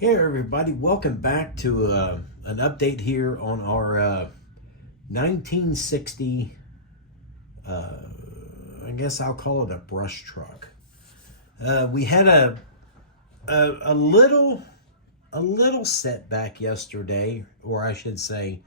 Hey everybody, welcome back to an update here on our 1960, I guess I'll call it a brush truck. We had a little setback yesterday, or I should say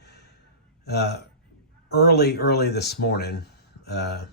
early this morning. I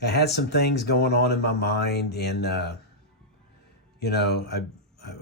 had some things going on in my mind, and I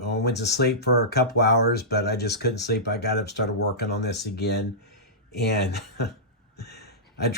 went to sleep for a couple hours, but I just couldn't sleep. I got up, started working on this again, and I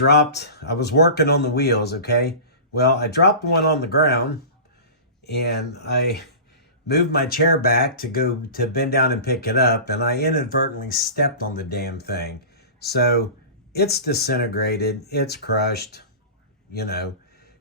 was working on the wheels, okay? Well, I dropped one on the ground, and I moved my chair back to go to bend down and pick it up, and I inadvertently stepped on the damn thing. So it's disintegrated, it's crushed, you know.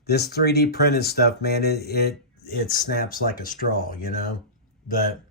This 3D printed stuff, man, it snaps like a straw, you know. But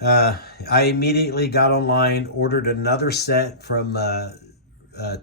I immediately got online, ordered another set from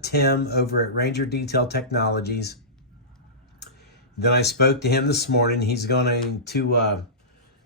Tim over at Ranger Detail Technologies. Then I spoke to him this morning. He's going to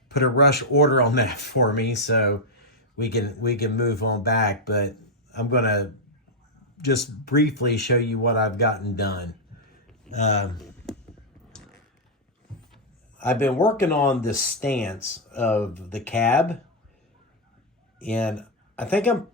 put a rush order on that for me, so we can move on back. But I'm going to just briefly show you what I've gotten done. I've been working on the stance of the cab, and I think I'm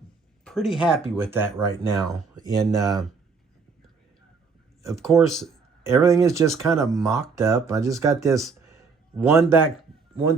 pretty happy with that right now. And of course, everything is just kind of mocked up. I just got this one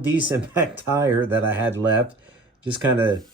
decent back tire that I had left, just kind of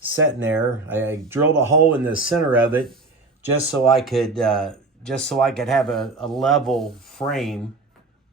sitting there. I drilled a hole in the center of it just so I could have a level frame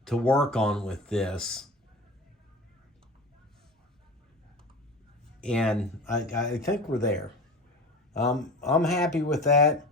to work on with this. And I think we're there. I'm happy with that.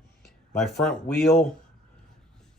My front wheel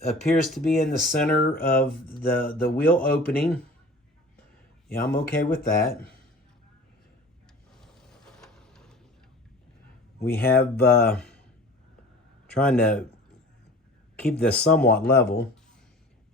appears to be in the center of the wheel opening. Yeah, I'm okay with that. We have trying to keep this somewhat level.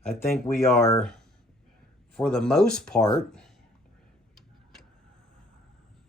I think we are, for the most part,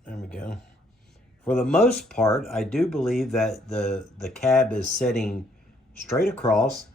there we go. For the most part, I do believe that the cab is sitting straight across.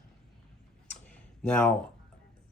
Now,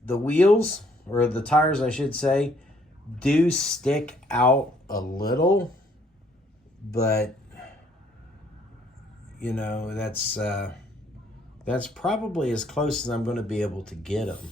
the wheels, or the tires, I should say, do stick out a little, but, you know, that's probably as close as I'm going to be able to get them,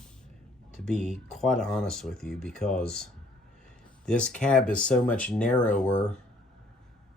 to be quite honest with you, because this cab is so much narrower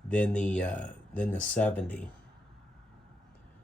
than the 70.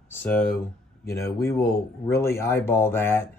So, you know, we will really eyeball that,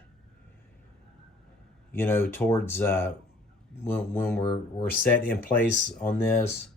you know, towards when we're set in place on this,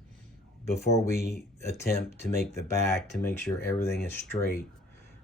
before we attempt to make the back, to make sure everything is straight.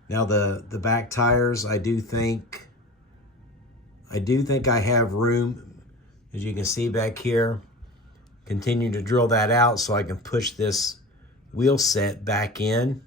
Now the back tires, I do think I have room, as you can see back here. Continue to drill that out so I can push this wheel set back in.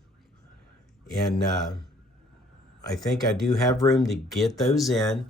And I think I do have room to get those in.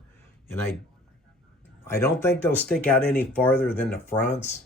And I don't think they'll stick out any farther than the fronts,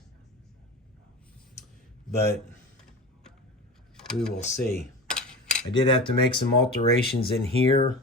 but we will see. I did have to make some alterations in here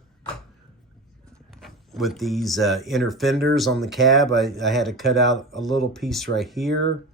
with these inner fenders on the cab. I had to cut out a little piece right here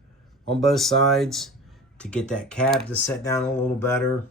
on both sides to get that cab to set down a little better.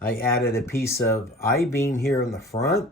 I added a piece of I-beam here in the front.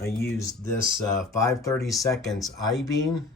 I used this 5/32 I-beam.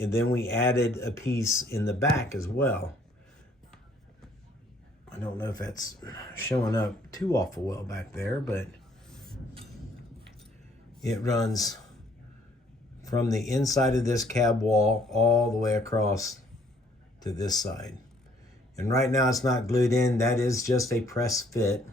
And then we added a piece in the back as well. I don't know if that's showing up too awful well back there, but it runs from the inside of this cab wall all the way across to this side. And right now it's not glued in. That is just a press fit,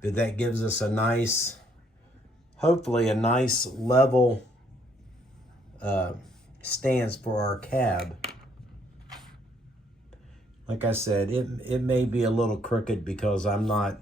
but that gives us a nice, hopefully a nice level stance for our cab. Like I said, it may be a little crooked because I'm not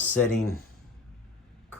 sitting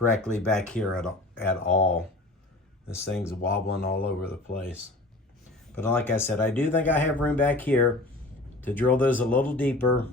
correctly back here at all. This thing's wobbling all over the place. But like I said, I do think I have room back here to drill those a little deeper.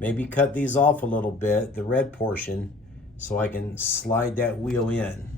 Maybe cut these off a little bit, the red portion, so I can slide that wheel in.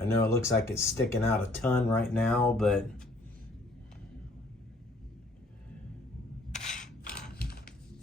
I know it looks like it's sticking out a ton right now, but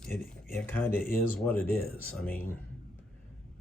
it kind of is what it is. I mean,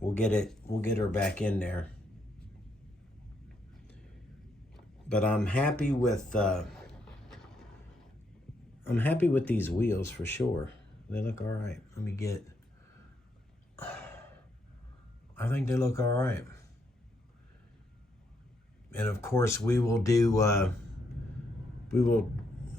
we'll get her back in there. But I'm happy with these wheels for sure. They look all right. Let me get. I think they look all right. And of course, we will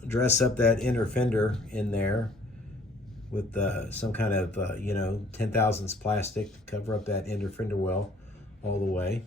dress up that inner fender in there with some kind of 10 thousandths plastic to cover up that inner fender well all the way.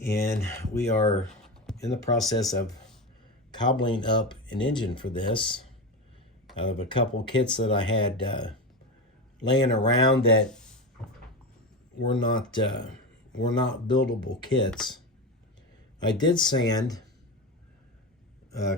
And we are in the process of cobbling up an engine for this out of a couple kits that I had laying around that were not buildable kits. I did sand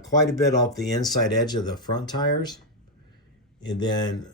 quite a bit off the inside edge of the front tires, and then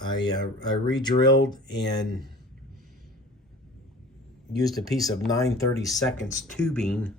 I re-drilled and used a piece of 9/32 tubing,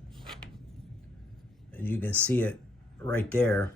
and you can see it right there,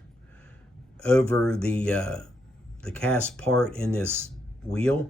over the cast part in this wheel,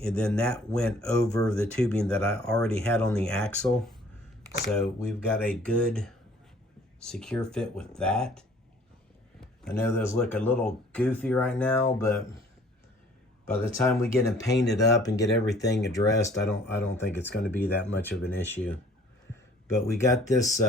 and then that went over the tubing that I already had on the axle. So we've got a good secure fit with that. I know those look a little goofy right now, but by the time we get them painted up and get everything addressed, I don't think it's going to be that much of an issue. But we got this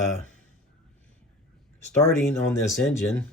starting on this engine.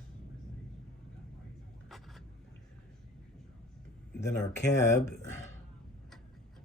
Then our cab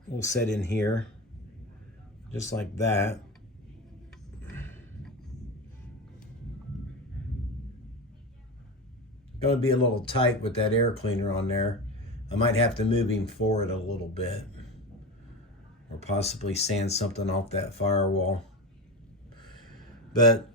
will set in here just like that. Going to be a little tight with that air cleaner on there. I might have to move him forward a little bit, or possibly sand something off that firewall. But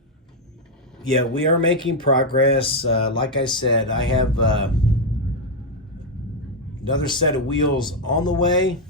yeah, we are making progress. Like I said, I have another set of wheels on the way,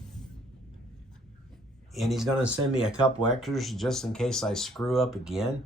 and he's going to send me a couple extras just in case I screw up again.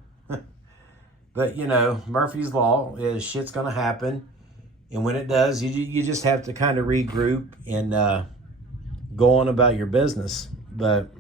But you know, Murphy's Law is shit's going to happen. And when it does, you just have to kind of regroup and go on about your business. But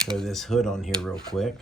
throw this hood on here real quick.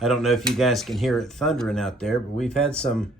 I don't know if you guys can hear it thundering out there, but we've had some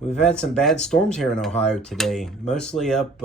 bad storms here in Ohio today. Mostly up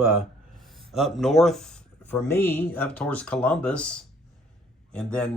north for me, up towards Columbus, and then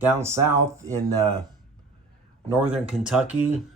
down south in northern Kentucky.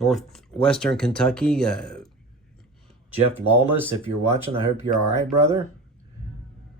Northwestern Kentucky. Jeff Lawless, if you're watching, I hope you're all right, brother.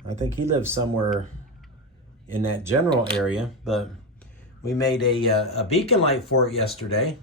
I think he lives somewhere in that general area, but we made a beacon light for it yesterday.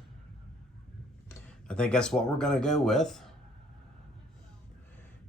I think that's what we're going to go with.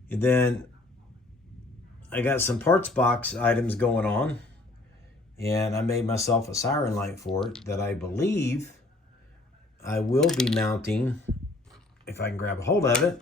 And then I got some parts box items going on, and I made myself a siren light for it that I believe I will be mounting, if I can grab a hold of it,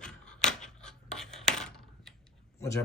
which I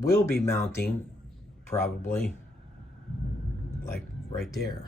will be mounting probably like right there.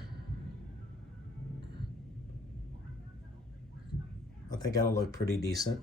I think that'll look pretty decent.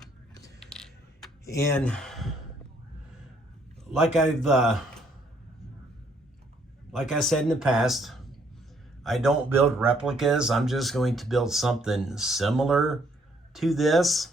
And like I said in the past, I don't build replicas. I'm just going to build something similar to this.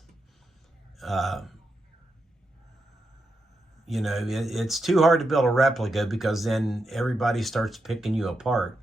It's too hard to build a replica because then everybody starts picking you apart.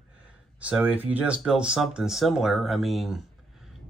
So if you just build something similar, I mean,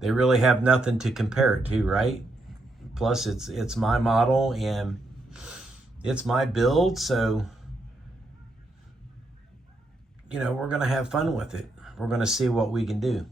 they really have nothing to compare it to, right? Plus, it's my model and it's my build, so we're going to have fun with it. We're going to see what we can do.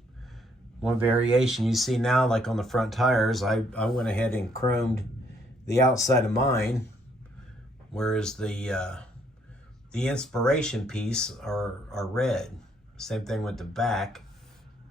One variation you see now, like on the front tires, I went ahead and chromed the outside of mine whereas the inspiration piece are red. Same thing with the back.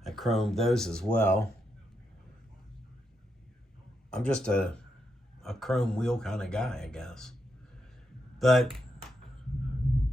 I chromed those as well. I'm just a chrome wheel kind of guy, I guess. But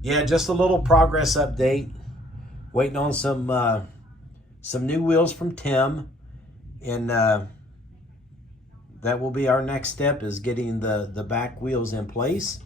yeah, just a little progress update. Waiting on some new wheels from Tim, and that will be our next step, is getting the back wheels in place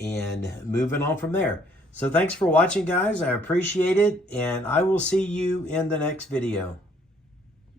and moving on from there. So thanks for watching, guys. I appreciate it, and I will see you in the next video.